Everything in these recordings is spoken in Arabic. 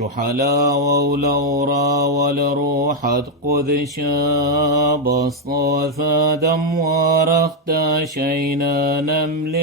حلاوة ولورا والروحة قذشا بصطفى دم ورخت شينا نمليخ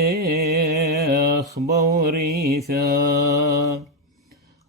بوريثا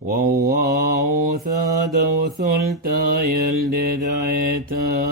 وواو ثاد وثلتا يلد عيتا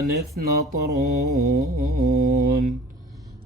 نثنطرون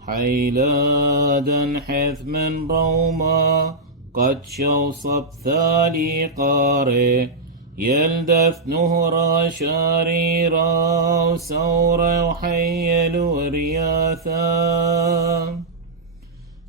حيلادا حث من روما قد شوصب ثالي قاري يلدث نهرا شريرا وسورا وحيل ورياثا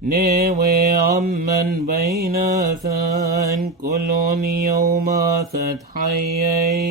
نيوي عمن بين ثان كل يوم فتحيين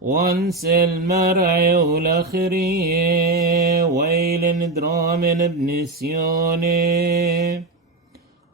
وانس المرعي والأخري ويل درام ابن سيوني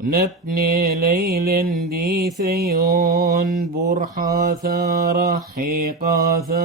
نبني ليل دي ثيون برحاثا رحيقاثا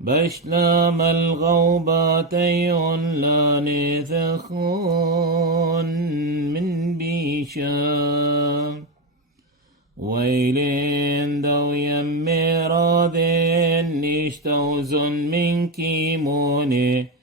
بشلام الغوباتيون لا نثخون من بيشام ويلين دو يمي راذين نشتوزن من كيموني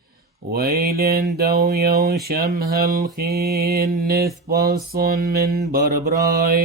ويلين دو يوشم هالخين نثبص من بربرايم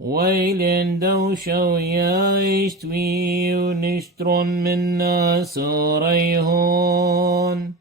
ويلين دو شويا يشتوي ونشترون من ناس ريهون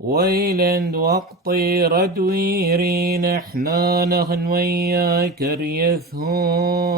ويلند وقطي ردويرين احنا نخن وياك ريثهون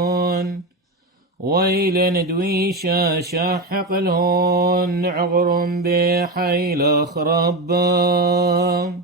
ويلند ويشا شاحق الهون نعغرم بحيل خربا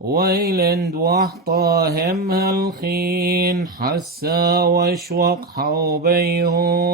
ويلند وحطا هم هالخين حسا واشوق حوبيهون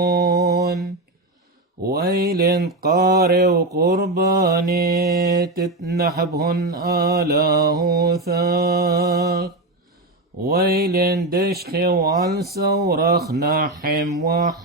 ويلند قاري وقرباني تتنحبهن آله ثاق ويلند دشخي وعنسا ورخ نحم وحاب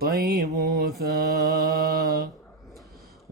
طيب ثاق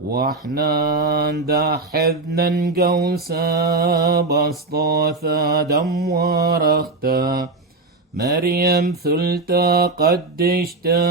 واحنا ندحذنا نقوسا بسطوثا دم ورختا مريم ثلتا قدشتا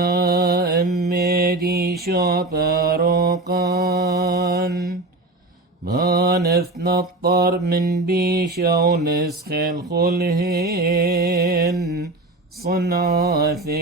امي دي شوباروقان ما نثنطر من بيشا ونسخ الخلهن صناثي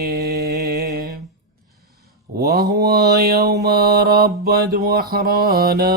وهو يوم ربد وحرانات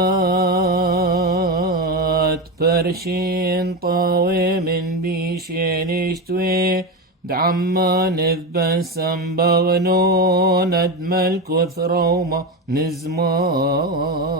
فرشين طاوي من بيشين اشتوي دعما نذبسم بغنو ندم الكثر وما نزمار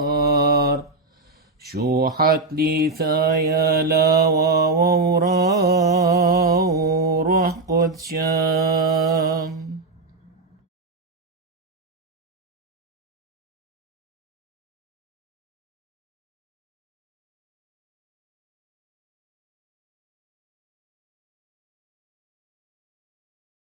شوحت لي ثايا لا وورا وروح قدشا